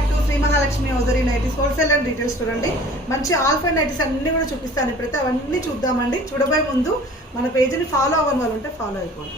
Back to Shri Mahalakshmi hosiery nighties wholesale and retail store అండి. మంచి ఆల్ఫర్ nighties అన్ని కూడా చూపిస్తాను. ఇప్పుడైతే అవన్నీ చూద్దామండి. చూడబోయే ముందు మన పేజీని ఫాలో అవ్వని వాళ్ళు ఉంటే ఫాలో అయిపోండి.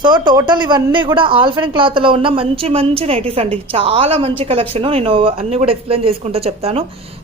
సో టోటల్ ఇవన్నీ కూడా ఆల్ఫెన్ క్లాత్లో ఉన్న మంచి మంచి నైటీస్ అండి. చాలా మంచి కలెక్షన్. నేను అన్నీ కూడా ఎక్స్ప్లెయిన్ చేసుకుంటూ చెప్తాను.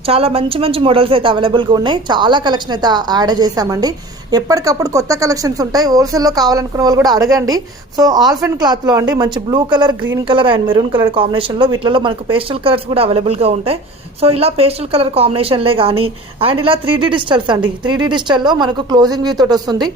చాలా మంచి మంచి మోడల్స్ అయితే అవైలబుల్గా ఉన్నాయి. చాలా కలెక్షన్ అయితే యాడ్ చేశామండి. ఎప్పటికప్పుడు కొత్త కలెక్షన్స్ ఉంటాయి. హోల్సేల్లో కావాలనుకున్న వాళ్ళు కూడా అడగండి. సో ఆల్ఫెన్ క్లాత్లో అండి మంచి blue colour, green colour and maroon colour కాంబినేషన్లో వీటిలో మనకు పేస్టల్ కలర్స్ కూడా అవైలబుల్గా ఉంటాయి. సో ఇలా పేస్టల్ కలర్ కాంబినేషన్లే కానీ అండ్ ఇలా 3D డిజిటల్స్ అండి. 3D డిజిటల్లో మనకు క్లోజింగ్ వ్యూ తోటి వస్తుంది.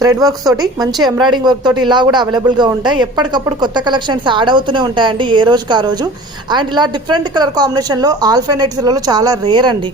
థ్రెడ్ వర్క్స్ తోటి మంచి ఎంబ్రాయిడింగ్ వర్క్ తోటి ఇలా కూడా అవైలబుల్గా ఉంటాయి. ఎప్పటికప్పుడు కొత్త కలెక్షన్స్ యాడ్ అవుతూనే ఉంటాయండి ఏ రోజుకి ఆ రోజు. అండ్ ఇలా డిఫరెంట్ కలర్ కాంబినేషన్లో ఆల్ఫెన్ నైటీస్లలో చాలా రేర్ అండి.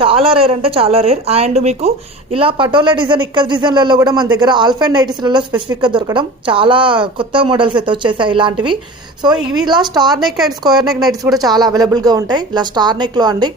చాలా రేర్ అంటే చాలా రేర్. అండ్ మీకు ఇలా పటోలా డిజైన్, ఇక్కత్ డిజైన్లలో కూడా మన దగ్గర ఆల్ఫెన్ నైటీస్లలో స్పెసిఫిక్గా దొరకడం చాలా కొత్త మోడల్స్ అయితే వచ్చేసాయి ఇలాంటివి. సో ఇవి ఇలా star neck and square neck nighties కూడా చాలా అవైలబుల్గా ఉంటాయి. ఇలా స్టార్ నెక్లో అండి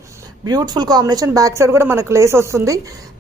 బ్యూటిఫుల్ కాంబినేషన్. బ్యాక్ సైడ్ కూడా మనకు లేస్ వస్తుంది.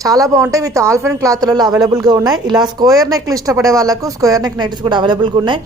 చాలా బాగుంటాయి. విత్ ఆల్ఫెన్ క్లాత్లలో అవైలబుల్గా ఉన్నాయి. ఇలా స్క్వేర్ నెక్లు ఇష్టపడే వాళ్ళకు స్క్వేర్ నెక్ నైటీస్ కూడా అవైలబుల్గా ఉన్నాయి.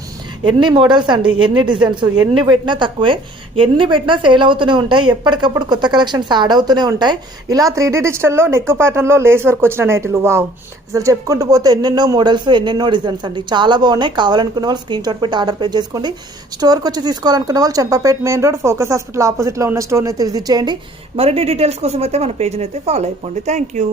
ఎన్ని మోడల్స్ అండి, ఎన్ని డిజైన్స్, ఎన్ని పెట్టినా తక్కువే, ఎన్ని పెట్టినా సేల్ అవుతూనే ఉంటాయి. ఎప్పటికప్పుడు కొత్త కలెక్షన్స్ యాడ్ అవుతూనే ఉంటాయి. ఇలా 3D డిజిటల్లో నెక్ ప్యాటర్న్లో లేస్ వర్క్ వచ్చిన నైటీలు వావ్, అసలు చెప్పుకుంటూ పోతే ఎన్నెన్నో మోడల్స్, ఎన్నెన్నో డిజైన్స్ అండి. చాలా బాగున్నాయి. కావాలనుకున్న వాళ్ళు స్క్రీన్ షాట్ పెట్టి ఆర్డర్ పే చేసుకోండి. స్టోర్కి వచ్చి తీసుకోవాలనుకున్న వాళ్ళు Champapet main road focus hospital ఆపోజిట్లో ఉన్న స్టోర్ని అయితే విజిట్ చేయండి. మరిన్ని డీటెయిల్స్ కోసం అయితే మన పేజ్ని అయితే ఫాలో అయిపోండి. Thank you.